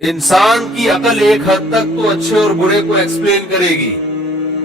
इंसान की अकल एक हद तक तो अच्छे और बुरे को एक्सप्लेन करेगी,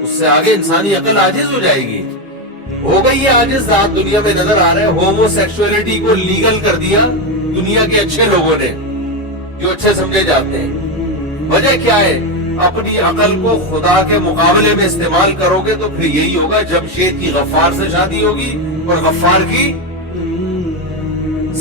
उससे आगे इंसानी अकल आजिज हो जाएगी। हो गई ये आजिज, रात दुनिया में नजर आ रहा है। होमोसेक्सुअलिटी को लीगल कर दिया दुनिया के अच्छे लोगों ने, जो अच्छे समझे जाते हैं। वजह क्या है? अपनी अकल को खुदा के मुकाबले में इस्तेमाल करोगे तो फिर यही होगा। जमशेद की गफ्फार से शादी होगी और गफ्फार की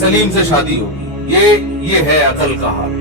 सलीम से शादी होगी। ये है अकल का हाल।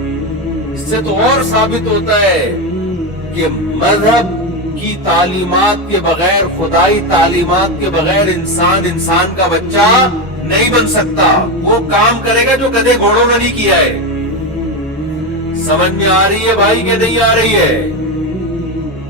इससे तो और साबित होता है कि मजहब की तालीमात के बगैर, खुदाई तालीमात के बगैर इंसान का बच्चा नहीं बन सकता। वो काम करेगा जो गधे घोड़ों ने नहीं किया है। समझ में आ रही है भाई कि नहीं आ रही है?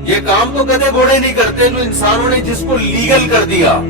ये काम तो गधे घोड़े नहीं करते, जो इंसानों ने जिसको लीगल कर दिया।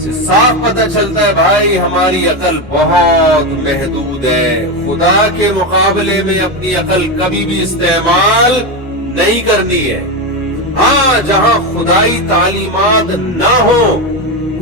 साफ पता चलता है भाई हमारी अकल बहुत महदूद है। खुदा के मुकाबले में अपनी अकल कभी भी इस्तेमाल नहीं करनी है। हाँ, जहां खुदाई तालीमात ना हो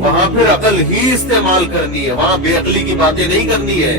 वहां फिर अकल ही इस्तेमाल करनी है, वहां बेअकली की बातें नहीं करनी है।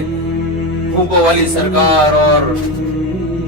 फूको वाली सरकार और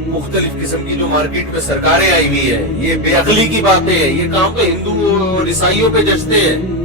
मुख्तलिफ किस्म की जो मार्केट में सरकारें आई हुई है, ये बेअकली की बातें है। ये काम तो हिंदू और ईसाइयों पे जचते हैं।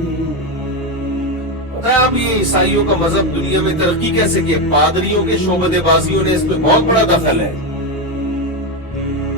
पता है आप, ये ईसाइयों का मजहब दुनिया में तरक्की कैसे की? पादरियों के शोबदेबाजियों ने इसमें बहुत बड़ा दखल है।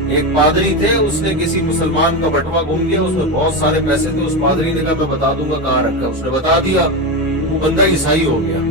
एक पादरी थे, उसने किसी मुसलमान का बटवा घूम गया, उसमें बहुत सारे पैसे थे। उस पादरी ने कहा मैं बता दूंगा कहाँ रखा। उसने बता दिया, वो बंदा ईसाई हो गया।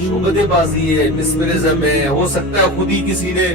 शोबदेबाजी है, मिस्मरिज्म है, हो सकता है खुद ही किसी ने।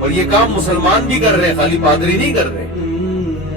और ये काम मुसलमान भी कर रहे हैं, खाली पादरी नहीं कर रहे।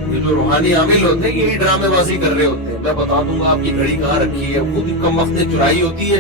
ये जो रूहानी आमिल होते हैं यही ड्रामेबाजी कर रहे होते हैं। मैं बता दूंगा आपकी घड़ी कहाँ रखी है, खुद कम वक्त ने चुराई होती है,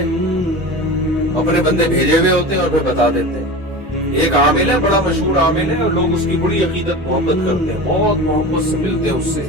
अपने बंदे भेजे हुए होते हैं और फिर बता देते हैं। एक आमिल है, बड़ा मशहूर आमिल है, और लोग उसकी बड़ी अकीदत मोहब्बत करते हैं, बहुत मोहब्बत से मिलते हैं उससे।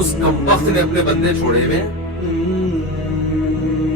उस कम वक्त ने अपने बंदे छोड़े हुए,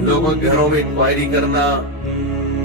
लोगों के घरों में इंक्वायरी करना,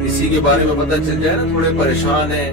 किसी के बारे में पता चल जाए ना थोड़े परेशान है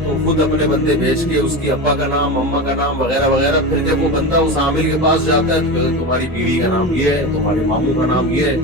तो खुद अपने बंदे भेज के उसकी अब्बा का नाम, अम्मा का नाम वगैरह वगैरह। फिर जब वो बंदा उस आमिल के पास जाता है तो तुम्हारी बीवी का नाम ये है, तुम्हारे मामू का नाम ये है,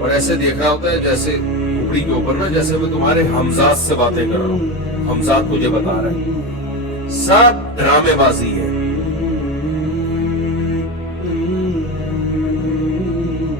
और ऐसे देख रहा होता है जैसे कुकड़ी के ऊपर ना, जैसे मैं तुम्हारे हमजाद से बातें कर रहा हूँ, हमजाद तुझे बता रहा है। सब ड्रामेबाजी है।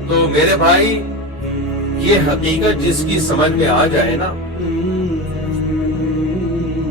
तो मेरे भाई, ये हकीकत जिसकी समझ में आ जाए ना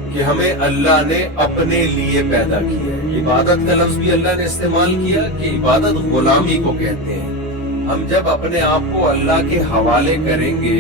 कि हमें अल्लाह ने अपने लिए पैदा किया है। इबादत का लफ्ज भी अल्लाह ने इस्तेमाल किया कि इबादत गुलामी को कहते हैं। हम जब अपने आप को अल्लाह के हवाले करेंगे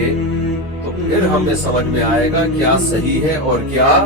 तो फिर हमें समझ में आएगा क्या सही है और क्या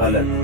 गलत।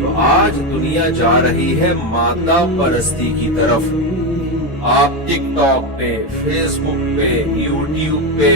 तो आज दुनिया जा रही है मादा परस्ती की तरफ। आप टिकटॉक पे, फेसबुक पे, यूट्यूब पे,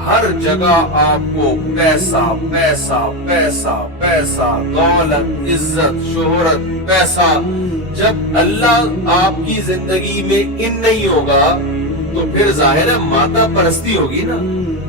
हर जगह आपको पैसा पैसा पैसा पैसा, दौलत, इज्जत, शोहरत, पैसा। जब अल्लाह आपकी जिंदगी में इन नहीं होगा तो फिर जाहिर है माता परस्ती होगी ना।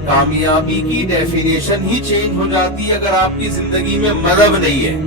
कामयाबी की डेफिनेशन ही चेंज हो जाती है अगर आपकी जिंदगी में मदद नहीं है।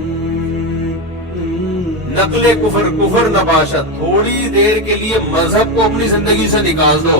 नकले कुफर, कुफर नबाशत। थोड़ी देर के लिए मजहब को अपनी जिंदगी से निकाल दो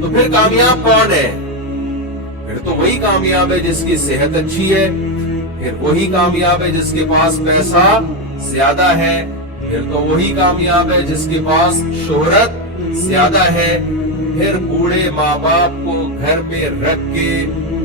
तो फिर कामयाब कौन है? फिर तो वही कामयाब है जिसकी सेहत अच्छी है, फिर वही कामयाब है जिसके पास पैसा ज्यादा है, फिर तो वही कामयाब है जिसके पास शोहरत ज्यादा है। फिर बूढ़े माँ बाप को घर पे रख के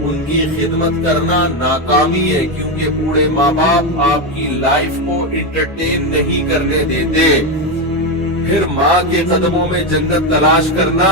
उनकी खिदमत करना नाकामी है, क्योंकि बूढ़े माँ बाप आपकी लाइफ को एंटरटेन नहीं करने देते। फिर माँ के कदमों में जन्नत तलाश करना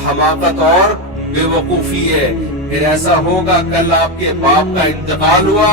हमाकत और बेवकूफी है। फिर ऐसा होगा कल आपके बाप का इंतकाल हुआ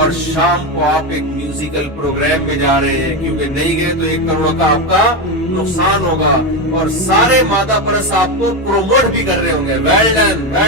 और शाम को आप एक म्यूजिकल प्रोग्राम में जा रहे हैं, क्योंकि नहीं गए तो 1 करोड़ का आपका नुकसान होगा। और सारे मादा परस आपको प्रोमोट भी कर रहे होंगे, वेल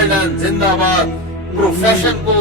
डन, जिंदाबाद। प्रोफेशन को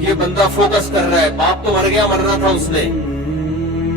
ये बंदा फोकस कर रहा है, बाप तो मर गया, मरना था उसने।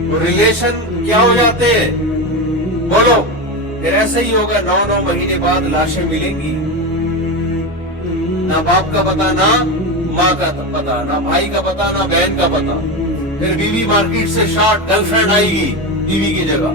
तो रिलेशन क्या हो जाते हैं बोलो? फिर ऐसे ही होगा, 9 महीने बाद लाशें मिलेंगी, ना बाप का पता, ना माँ का पता, ना भाई का पता, ना बहन का पता। फिर बीवी मार्केट से शॉर्ट, गर्लफ्रेंड आएगी बीवी की जगह,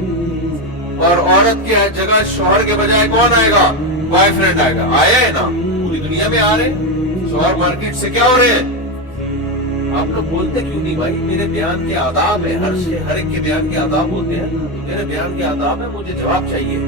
और औरत की जगह शौहर के बजाय कौन आएगा? बॉयफ्रेंड आएगा। आया है ना, पूरी दुनिया دنیا میں آ رہے ہیں، شوہر مارکیٹ سے کیا ہو رہے ہیں؟ آپ لوگ بولتے کیوں نہیں بھائی؟ میرے بیان کے آداب ہے، ہر ایک کے بیان کے آداب ہوتے ہیں، تو میرے بیان کے آداب ہے، مجھے جواب چاہیے۔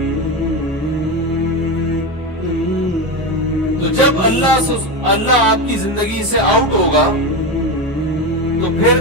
تو جب اللہ آپ کی زندگی سے آؤٹ ہوگا تو پھر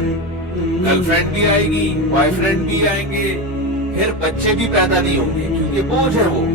گرل فرینڈ بھی آئے گی، بوائے فرینڈ بھی آئیں گے، پھر بچے بھی پیدا نہیں ہوں گے، کیونکہ بوجھ ہے وہ،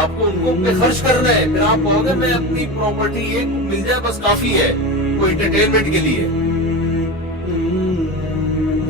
آپ کو ان کو پہ خرچ کرنا ہے۔ پھر آپ کہو گے میں اپنی پراپرٹی ایک مل جائے بس کافی ہے، وہ انٹرٹینمنٹ کے لیے،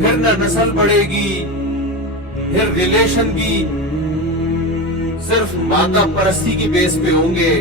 پھر نہ نسل بڑھے گی، پھر ریلیشن بھی صرف مادہ پرستی کی بیس پہ ہوں گے،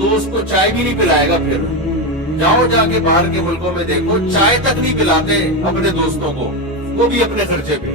دوست کو چائے بھی نہیں پلائے گا۔ پھر جاؤ جا کے باہر کے ملکوں میں دیکھو، چائے تک نہیں پلاتے اپنے دوستوں کو، وہ بھی اپنے خرچے پہ۔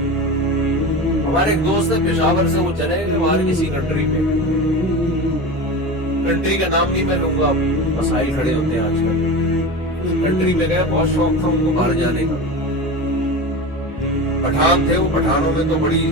ہمارے ایک دوست ہے پشاور سے، وہ چلے گئے باہر کسی کنٹری میں، کنٹری کا نام نہیں میں لوں گا، مسائل کھڑے ہوتے ہیں آج کل۔ کنٹری میں گئے، بہت شوق تھا ان کو باہر جانے کا، پٹھان تھے وہ، پٹھانوں میں تو بڑی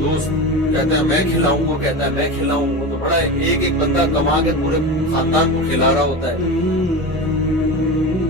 دوست کہتا ہے میں کھلاؤں، وہ کہتا ہے میں کھلاؤں، وہ تو بڑا ایک بندہ کما کے پورے خاندان کو کھلا رہا ہوتا ہے۔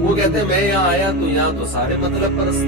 وہ کہتے ہیں میں یہاں آیا تو یہاں تو سارے مطلب پرست،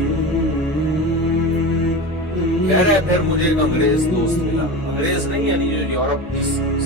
کہہ رہے پھر مجھے ایک انگریز دوست ملا، انگریز نہیں یعنی جو یورپ،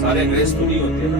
سارے انگریز تو نہیں ہوتے نا،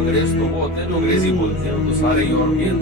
انگریز تو وہ ہوتے ہیں جو انگریزی بولتے ہیں، تو سارے یورپین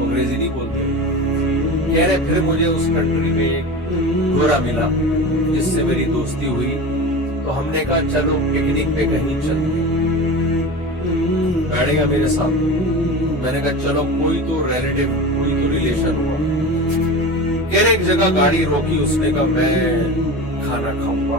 انگریزی نہیں بولتے۔ کہہ رہے پھر مجھے اس کنٹری میں ایک گورا ملا جس سے میری دوستی ہوئی، تو ہم نے کہا چلو پکنک پہ کہیں چلتے، بیٹھ گیا میرے ساتھ، میں نے کہا چلو کوئی تو ریلیٹیو، کوئی تو ریلیشن ہوا۔ کہہ رہے ایک جگہ گاڑی روکی، اس نے کہا میں کھانا کھاؤں گا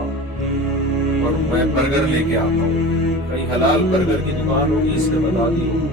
اور میں برگر لے کے آتا ہوں، کہیں حلال برگر کی دکان ہوگی، اس نے بتا دی ہو۔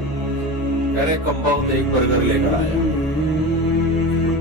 کہہ رہے کمباؤں ایک برگر لے کر آیا،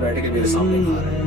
بیٹھ کے میرے سامنے کھا رہے ہیں،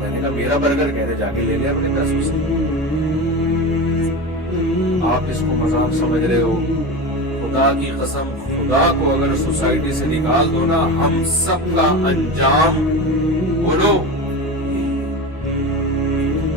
میں نے کہا میرا برگر، کہہ رہے جا کے لے لیا اپنے پیسوں سے۔ آپ اس کو مذاق سمجھ رہے ہو؟ خدا کی قسم، خدا کو اگر سوسائٹی سے نکال دو نا، ہم سب کا انجام بولو۔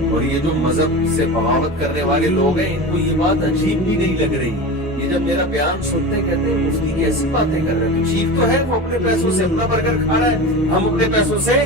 اور یہ جو مذہب سے بغاوت کرنے والے لوگ ہیں، ان کو یہ بات عجیب بھی نہیں لگ رہی، یہ جب میرا بیان سنتے کہتے ہیں مفتی کیسی باتیں کر رہے ہیں، تو ٹھیک تو ہے، وہ اپنے پیسوں سے اپنا برگر کھا رہا ہے، ہم اپنے پیسوں سے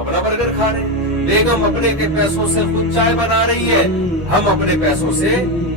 اپنا برگر کھا رہے ہیں، بیگم اپنے کے پیسوں سے خود چائے بنا رہی ہے، ہم اپنے پیسوں سے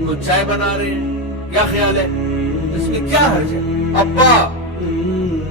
خود چائے بنا رہے ہیں، کیا خیال ہے؟ اس میں کیا حرج ہے؟ ابا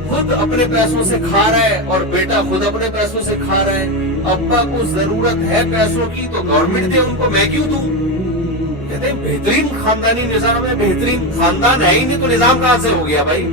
خود اپنے پیسوں سے کھا رہا ہے اور بیٹا خود اپنے پیسوں سے کھا رہا ہے، ابا کو ضرورت ہے پیسوں کی تو گورنمنٹ دے ان کو، میں کیوں دوں؟ کہتے ہیں بہترین خاندانی نظام ہے، بہترین خاندان ہے ہی نہیں تو نظام کہاں سے ہو گیا بھائی؟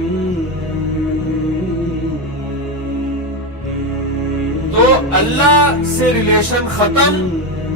تو اللہ سے ریلیشن ختم،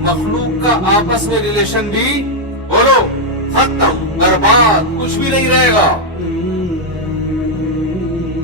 مخلوق کا آپس میں ریلیشن بھی بولو ختم، برباد، کچھ بھی نہیں رہے گا،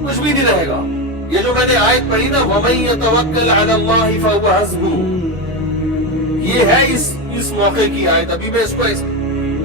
کچھ بھی نہیں رہے گا۔ یہ جو میں نے آیت پڑھی نا، وَمَن يَتَوَكَّلْ عَلَى اللَّهِ فَهُوَ حَسْبُهُ، یہ ہے اس موقع کی آیت، ابھی میں اس کو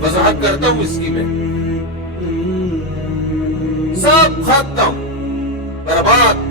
وضاحت کرتا ہوں اس کی، میں سب ختم، برباد۔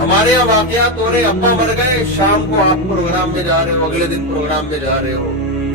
ہمارے یہاں واقعات ہو رہے، ابا مر گئے، شام کو آپ پروگرام میں جا رہے ہو، اگلے دن پروگرام میں جا رہے ہو،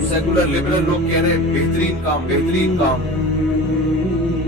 سیکولر لبرل لوگ کہہ رہے بہترین کام، بہترین کام۔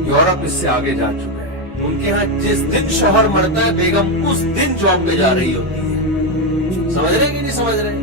یورپ اس سے آگے جا چکا ہے، ان کے ہاں جس دن شوہر مرتا ہے بیگم اس دن جاب پہ جا رہی ہوتی ہے، سمجھ رہے کہ نہیں سمجھ رہے؟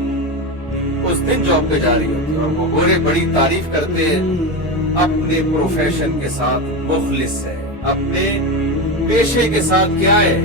اس دن جاب پہ جا رہی ہوتی ہے، اور وہ گورے بڑی تعریف کرتے ہیں، اپنے پروفیشن کے ساتھ مخلص ہے، اپنے پیشے کے ساتھ کیا ہے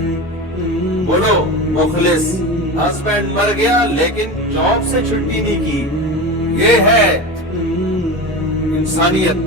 بولو مخلص۔ ہسبینڈ مر گیا لیکن جاب سے چھٹی نہیں کی، یہ ہے انسانیت۔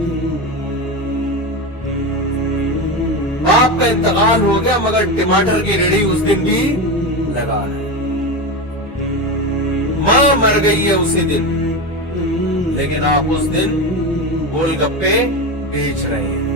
باپ کا انتقال ہو گیا مگر ٹماٹر کی ریڑھی اس دن بھی لگا ہے، ماں مر گئی ہے اسی دن لیکن آپ اس دن گول گپے بیچ رہے ہیں۔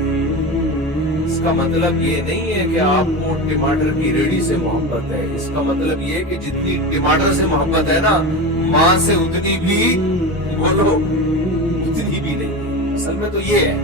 اس کا مطلب یہ نہیں ہے کہ آپ کو ٹماٹر کی ریڑھی سے محبت ہے، اس کا مطلب یہ کہ جتنی ٹماٹر سے محبت ہے نا، ماں سے اتنی بھی بولو اتنی بھی نہیں، اصل میں تو یہ ہے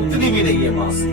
اتنی بھی نہیں ہے ماں سے۔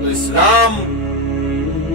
تو اسلام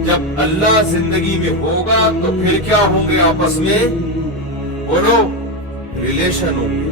جب اللہ زندگی میں ہوگا تو پھر کیا ہوں گے آپس میں بولو ریلیشن ہوں گے،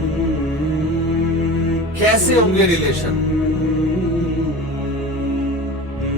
कैसे होंगे रिलेशन।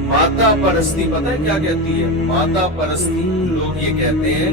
माता परस्ती पता है क्या कहती है? माता परस्ती लोग ये कहते हैं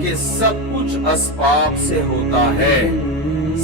कि सब कुछ असबाब से होता है।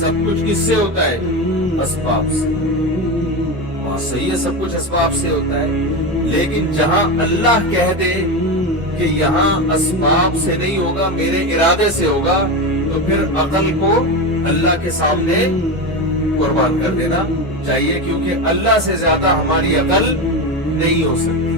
सब कुछ किससे होता है? असबाब से। हाँ सही है, सब कुछ असबाब से होता है, लेकिन जहां अल्लाह कह दे कि यहाँ असबाब से नहीं होगा, मेरे इरादे से होगा, तो फिर अकल को अल्लाह के सामने कुर्बान कर देना चाहिए, क्योंकि अल्लाह से ज्यादा हमारी अकल नहीं हो सकती।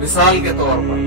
मिसाल के तौर पर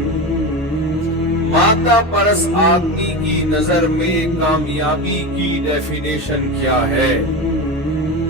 माता परस आदमी की नजर में कामयाबी की डेफिनेशन क्या है?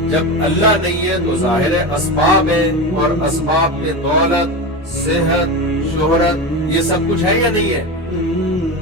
जब अल्लाह नहीं है तो जाहिर है असबाब है, और असबाब में दौलत, सेहत, शोहरत, ये सब कुछ है या नहीं है?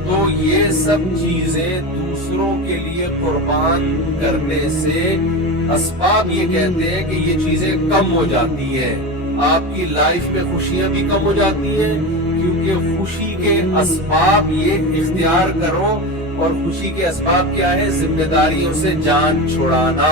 तो ये सब चीजें दूसरों के लिए कुर्बान करने से असबाब ये कहते हैं कि ये चीजें कम हो जाती है। आपकी लाइफ में खुशियां भी कम हो जाती हैं, क्योंकि खुशी के असबाब ये इख्तियार करो। और खुशी के असबाब क्या है? जिम्मेदारियों से जान छुड़ाना।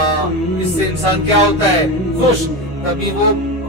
इससे इंसान क्या होता है? खुश। तभी वो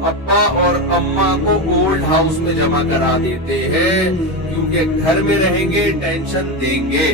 अब्बा और अम्मा को ओल्ड हाउस में जमा करा देते हैं, क्योंकि घर में रहेंगे टेंशन देंगे।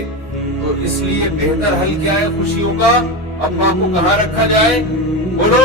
तो इसलिए बेहतर हल क्या है खुशियों का? अब्बा को कहाँ रखा जाए? बोलो,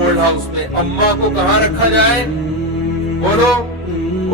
ओल्ड हाउस में। अम्मा को कहाँ रखा जाए? बोलो,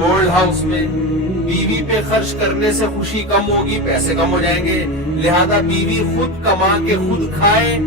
ओल्ड हाउस में। बीवी पे खर्च करने से खुशी कम होगी, पैसे कम हो जाएंगे, लिहाजा बीवी खुद कमा के खुद खाए,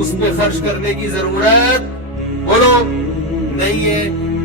उस पे खर्च करने की जरूरत बोलो नहीं है।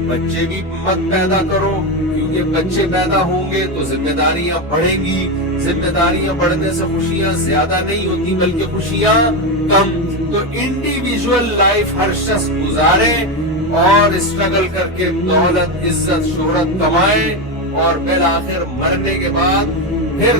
बच्चे भी मत पैदा करो, क्योंकि बच्चे पैदा होंगे तो जिम्मेदारियां बढ़ेंगी। जिम्मेदारियां बढ़ने से खुशियां ज्यादा नहीं होती, बल्कि खुशियां कम। तो इंडिविजुअल लाइफ हर शख्स गुजारे और स्ट्रगल करके दौलत, इज्जत, शोहरत कमाए, और फिर आखिर मरने के बाद फिर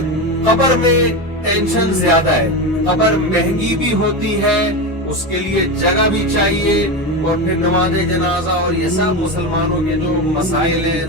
कब्र में टेंशन ज्यादा है। कब्र महंगी भी होती है, उसके लिए जगह भी चाहिए, और फिर नमाज़े जनाजा और ये सब मुसलमानों के जो मसाइल है,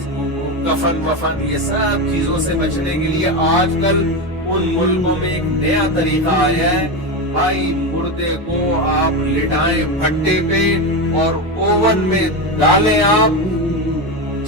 कफन वफन, ये सब चीजों से बचने के लिए आजकल उन मुल्कों में एक नया तरीका आया है। भाई मुर्दे को आप लिटाएं भट्टे पे और ओवन में डालें, आप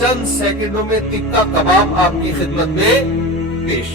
चंद सेकंडों में टिक्का कबाब आपकी खिदमत में पेश।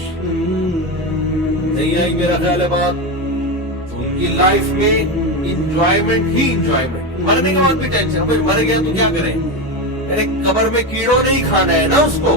नहीं आई मेरा ख्याल है बात? तो उनकी लाइफ में इंजॉयमेंट ही इंजॉयमेंट। मरने के बाद भी टेंशन, भाई मर गया तो क्या करें? अरे कब्र में कीड़ों नहीं खाना है ना उसको।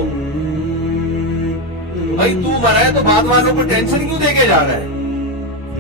भाई तू मरा है तो बाद वालों को टेंशन क्यों देके जा रहा है?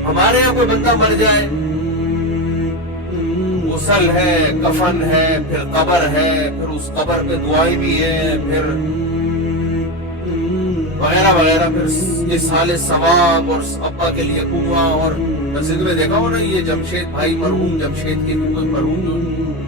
हमारे यहाँ कोई बंदा मर जाए, गुसल है, कफन है, फिर कब्र है, फिर उस कब्र पे दुआएं भी है, फिर वगैरह वगैरह, फिर इस साले सवाब और अब्बा के लिए कुआं। और मस्जिद में देखा हो ना, ये जमशेद भाई, मरहूम जमशेद के कोई मरहूम जो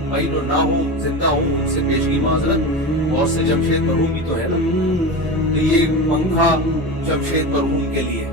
भाई जो ना हो, जिंदा हो, उनसे पेश की माजरत, बहुत से जमशेद मरहूम भी तो है ना। तो ये पंखा जमशेद मरहूम के लिए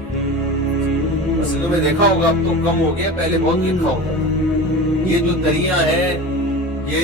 मस्जिदों में देखा होगा, अब तो कम हो गया, पहले बहुत लिखा होता था। ये जो दरिया है ये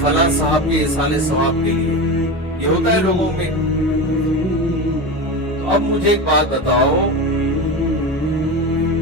फला साहब के इसाले सवाब के लिए, ये होता है लोगों में। तो अब मुझे एक बात बताओ,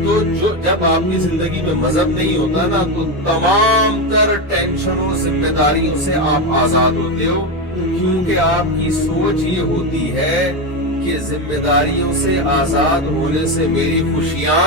तो जो जब आपकी जिंदगी में मजहब नहीं होता ना, तो तमाम तर टेंशनों, जिम्मेदारियों से आप आजाद होते हो, क्योंकि आपकी सोच ये होती है कि जिम्मेदारियों से आजाद होने से मेरी खुशियां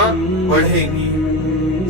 बढ़ेंगी।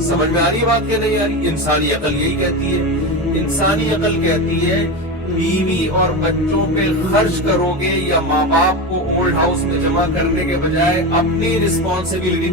समझ में आ रही बात क्या नहीं आ रही? इंसानी अकल यही कहती है। इंसानी अकल कहती है बीवी और बच्चों पे खर्च करोगे या माँ बाप को ओल्ड हाउस में जमा करने के बजाय अपनी रिस्पॉन्सिबिलिटी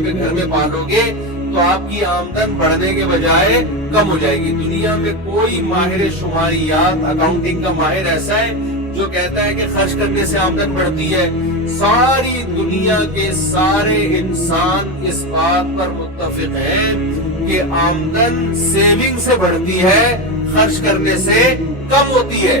पे घर में पालोगे, तो आपकी आमदन बढ़ने के बजाय कम हो जाएगी। दुनिया में कोई माहिर शुमारियात, अकाउंटिंग का माहिर ऐसा है जो कहता है कि खर्च करने से आमदन बढ़ती है? सारी दुनिया के सारे इंसान इस बात पर मुत्तफिक हैं कि आमदन सेविंग से बढ़ती है, खर्च करने से कम होती है।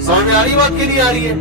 समझ में आ रही बात? के लिए आ रही है?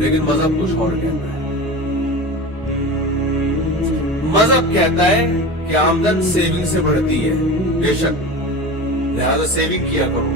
लेकिन मजहब कुछ और कहता है। मजहब कहता है कि आमदन सेविंग से बढ़ती है, बेशक, लिहाजा सेविंग किया करो,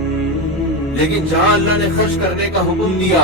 लेकिन जहां अल्लाह ने खर्च करने का हुक्म दिया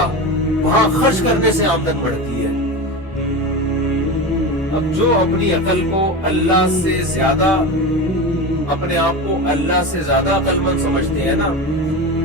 वहां खर्च करने से आमदन बढ़ती है। اب جو اپنی عقل کو اللہ سے زیادہ اپنے آپ کو اللہ سے زیادہ عقل مند سمجھتے ہیں نا،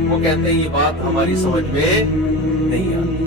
وہ کہتے ہیں یہ بات ہماری سمجھ میں نہیں آتی،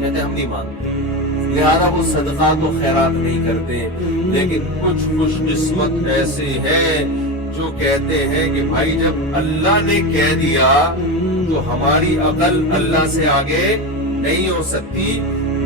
کہتے ہیں ہم نہیں مانتے، لہذا وہ صدقات و خیرات نہیں کرتے۔ لیکن کچھ خوش قسمت ایسے ہیں جو کہتے ہیں کہ بھائی جب اللہ نے کہہ دیا تو ہماری عقل اللہ سے آگے نہیں ہو سکتی،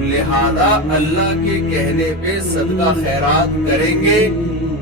لہذا اللہ کے کہنے پہ صدقہ خیرات کریں گے۔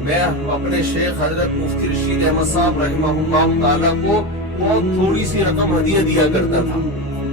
میں اپنے شیخ حضرت مفتی رشید احمد صاحب رحمہ اللہ تعالیٰ کو بہت تھوڑی سی رقم ہدیہ دیا کرتا تھا،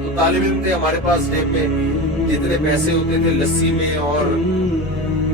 تو طالب علم تھے ہمارے پاس، جیب میں جتنے پیسے ہوتے تھے لسی میں اور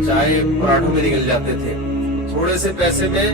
چائے پراٹھوں میں نکل جاتے تھے، تھوڑے سے پیسے میں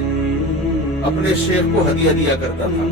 اپنے شیخ کو ہدیہ دیا کرتا تھا۔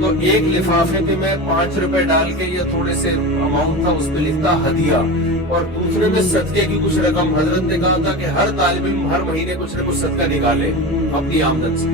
تو ایک لفافے پہ میں 5 روپے ڈال کے یا تھوڑے سے اماؤنٹ تھا اس پہ لکھتا ہدیہ، اور دوسرے میں صدقے کی کچھ رقم۔ حضرت نے کہا تھا کہ ہر طالب علم ہر مہینے کچھ نہ کچھ صدقہ نکالے اپنی آمدن سے،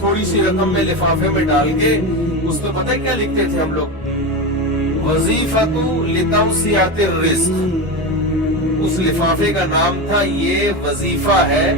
تھوڑی سی رقم میں لفافے میں ڈال کے اس پہ پتہ کیا لکھتے تھے ہم لوگ؟ وظیفۃ لتوسعۃ الرزق۔ اس لفافے کا نام تھا یہ وظیفہ ہے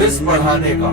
رزق بڑھانے کا،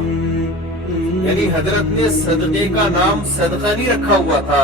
یعنی حضرت نے صدقے کا نام صدقہ نہیں رکھا ہوا تھا،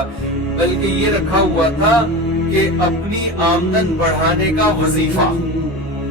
بلکہ یہ رکھا ہوا تھا کہ اپنی آمدن بڑھانے کا وظیفہ۔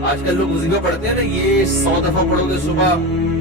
آج کل لوگ وظیفہ پڑھتے ہیں نا، یہ 100 دفعہ پڑھو گے صبح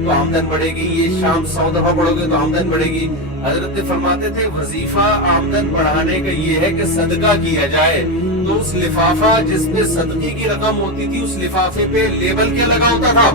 تو آمدن بڑھے گی، یہ شام 100 دفعہ پڑھو گے تو آمدن بڑھے گی۔ حضرت فرماتے تھے وظیفہ آمدن بڑھانے کا یہ ہے کہ صدقہ کیا جائے۔ تو اس لفافہ جس میں صدقے کی رقم ہوتی تھی اس لفافے پہ لیبل کیا لگا ہوتا تھا؟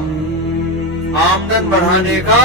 آمدن بڑھانے کا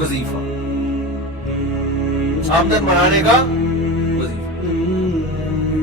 وظیفہ، آمدن بڑھانے کا وظیفہ۔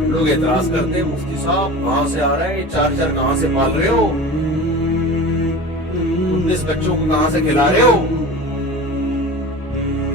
لوگ اعتراض کرتے ہیں مفتی صاحب کہاں سے آ رہا ہے، 4 کہاں سے پال رہے ہو، 19 بچوں کو کہاں سے کھلا رہے ہو،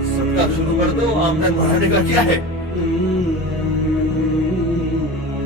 صدقہ شروع کر دو، آمدن بڑھانے کا کیا ہے؟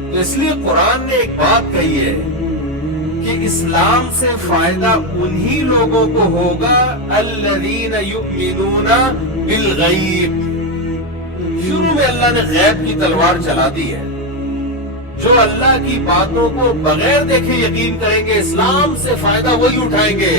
تو اس لیے قرآن نے ایک بات کہی ہے کہ اسلام سے فائدہ انہی لوگوں کو ہوگا الذین یؤمنون بالغیب۔ شروع میں اللہ نے غیب کی تلوار چلا دی ہے، جو اللہ کی باتوں کو بغیر دیکھے یقین کریں گے اسلام سے فائدہ وہی اٹھائیں گے،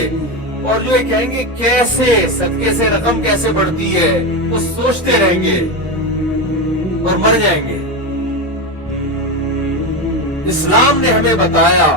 اور جو یہ کہیں گے کیسے صدقے سے رقم کیسے بڑھتی ہے وہ سوچتے رہیں گے اور مر جائیں گے۔ اسلام نے ہمیں بتایا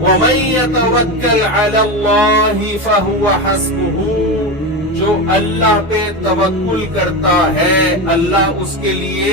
وَمَن يَتَوَكَّلْ عَلَى اللَّهِ فَهُوَ حَسْبُهُ، جو اللہ پہ توکل کرتا ہے اللہ اس کے لیے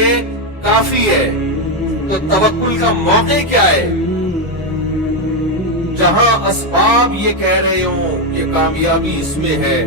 کافی ہے۔ تو توکل کا موقع کیا ہے؟ جہاں اسباب یہ کہہ رہے ہوں کہ کامیابی اس میں ہے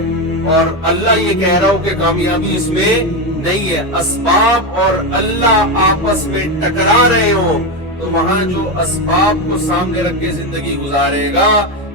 اور اللہ یہ کہہ رہا ہو کہ کامیابی اس میں نہیں ہے، اسباب اور اللہ آپس میں ٹکرا رہے ہوں، تو وہاں جو اسباب کو سامنے رکھ کے زندگی گزارے گا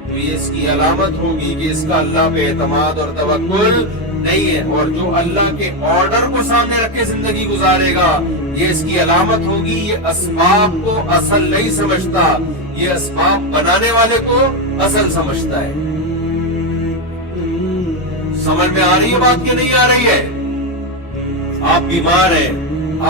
تو یہ اس کی علامت ہوگی کہ اس کا اللہ پہ اعتماد اور توکل نہیں ہے، اور جو اللہ کے آرڈر کو سامنے رکھ کے زندگی گزارے گا یہ اس کی علامت ہوگی یہ اسباب کو اصل نہیں سمجھتا، یہ اسباب بنانے والے کو اصل سمجھتا ہے۔ سمجھ میں آ رہی ہے بات کہ نہیں آ رہی ہے؟ آپ بیمار ہیں،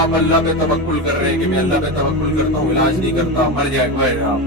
آپ اللہ پہ توکل کر رہے ہیں کہ میں اللہ پہ توکل کرتا ہوں، علاج نہیں کرتا، مر جائے گا آپ،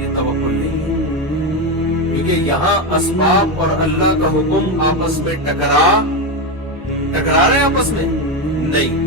یہ توکل نہیں ہے، کیونکہ یہاں اسباب اور اللہ کا حکم آپس میں ٹکرا رہے ہیں، آپس میں نہیں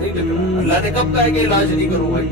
ٹکرا۔ اللہ نے کب کہا ہے کہ علاج نہیں کرو بھائی؟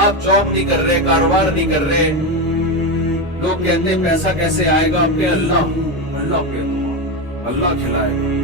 آپ جاب نہیں کر رہے، کاروبار نہیں کر رہے، لوگ کہتے ہیں پیسہ کیسے آئے گا، آپ کے اللہ کے تو اللہ کھلائے گا۔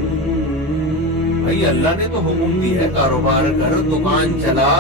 بھائی اللہ نے تو حکم دی ہے کاروبار کر، دکان چلا،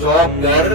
جاب کر،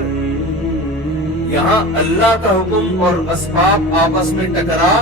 یہاں اللہ کا حکم اور اسباب آپس میں ٹکرا،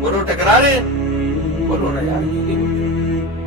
بولو ٹکرا رہے ہیں، بولو نا یار نہیں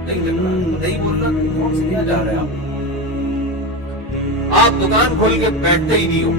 ٹکرا، نہیں بولنا کون سے کیا جا رہے ہیں آپ دکان کھول کے بیٹھتے ہی نہیں ہو،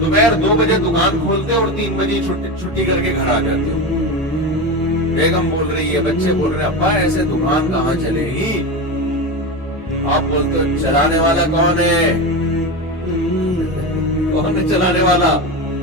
دوپہر 2 بجے دکان کھولتے اور 3 بجے چھٹی کر کے گھر آ جاتے ہو، بیگم بول رہی ہے، بچے بول رہے ہیں ابا ایسے دکان کہاں چلے گی، آپ بولتے ہو چلانے والا کون ہے؟ کون ہے چلانے والا؟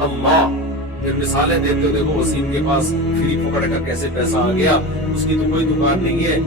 اللہ۔ پھر مثالیں دیتے ہو، دیکھو وسیم کے پاس فری پکڑ کا کیسے پیسہ آ گیا، اس کی تو کوئی دکان نہیں ہے،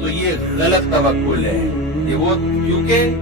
تو یہ غلط توکل ہے، یہ وہ کیونکہ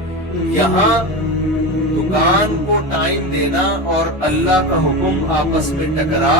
یہاں दुकान को टाइम देना और अल्लाह का हुक्म आपस में टकरा,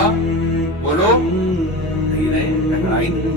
बोलो नहीं रहे, टकरा ही नहीं।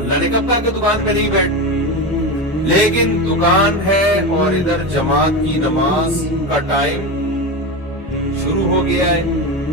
अल्लाह ने कब कहा कि दुकान पे नहीं बैठ, लेकिन दुकान है और इधर जमात की नमाज का टाइम शुरू हो गया है,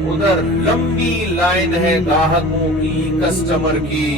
उधर लंबी लाइन है ग्राहकों की, कस्टमर की।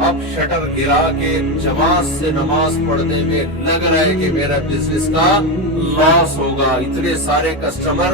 अब शटर गिरा के जमात से नमाज पढ़ने में लग रहा है कि मेरा बिजनेस का लॉस होगा, इतने सारे कस्टमर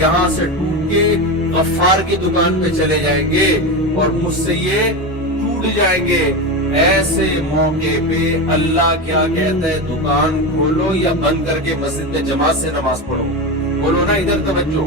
यहाँ से टूट के गफ्फार की दुकान पे चले जाएंगे और मुझसे ये टूट जाएंगे। ऐसे मौके पे अल्लाह क्या कहता है, दुकान खोलो या बंद करके मस्जिद में जमात से नमाज पढ़ो। बोलो ना, इधर तवज्जो।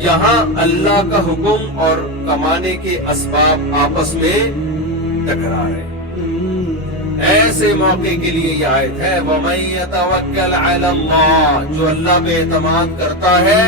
यहाँ अल्लाह का हुक्म और कमाने के असबाब आपस में टकरा रहे। ऐसे मौके के लिए यह आयत है, वमन यतवक्कल अला अल्लाह, जो अल्लाह पे एतमाद करता है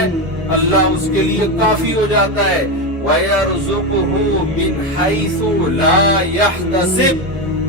अल्लाह उसके लिए काफी हो जाता है। वयरज़ुक़हु मिन हैसु ला यहतसिब।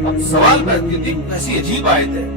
अब सवाल पैदा थी, ऐसी अजीब आयत है।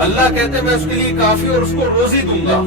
अल्लाह कहते हैं मैं उसके लिए काफी और उसको रोजी दूंगा।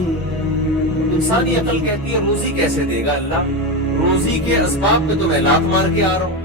इंसानी अकल कहती है रोजी कैसे देगा अल्लाह, रोजी के असबाब पे तो मैं लात मार के आ रहा हूँ।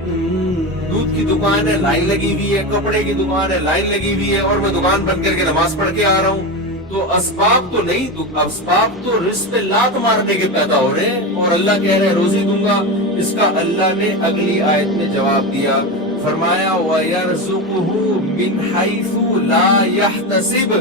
दूध की दुकान है, लाइन लगी हुई है, कपड़े की दुकान है, लाइन लगी हुई है, और मैं दुकान बंद करके नमाज पढ़ के आ रहा हूँ। तो असबाब तो नहीं, असबाब तो रिस्क पे लात मारने के पैदा हो रहे हैं, और अल्लाह कह रहे हैं रोजी दूंगा। इसका अल्लाह ने अगली आयत में जवाब दिया, फरमाया वयरज़ुक़हु मिन हैसु ला यहतसिब,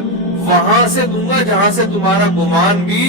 वहां से दूंगा जहां से तुम्हारा गुमान भी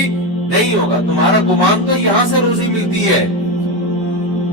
नहीं होगा। तुम्हारा गुमान तो यहाँ से रोजी मिलती है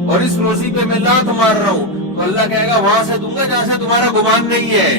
और इस रोजी पे मैं लात मार रहा हूँ, तो अल्लाह कहेगा वहां से दूंगा जहां से तुम्हारा गुमान नहीं है,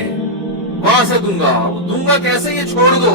वहां से दूंगा। दूंगा कैसे, ये छोड़ दो,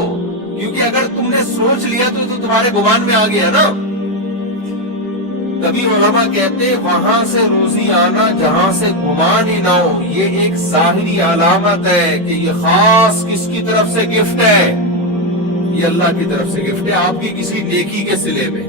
क्योंकि अगर तुमने सोच लिया तो तुम्हारे गुमान में आ गया ना। तभी उलमा कहते वहां से रोजी आना जहां से गुमान ही ना हो, ये एक ज़ाहिरी अलामत है कि ये खास किसकी तरफ से गिफ्ट है, ये अल्लाह की तरफ से गिफ्ट है, आपकी किसी नेकी के सिले में।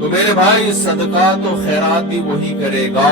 तो मेरे भाई सदका तो खैरात भी वही करेगा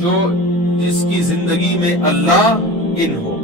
जो जिसकी जिंदगी में अल्लाह इन हो।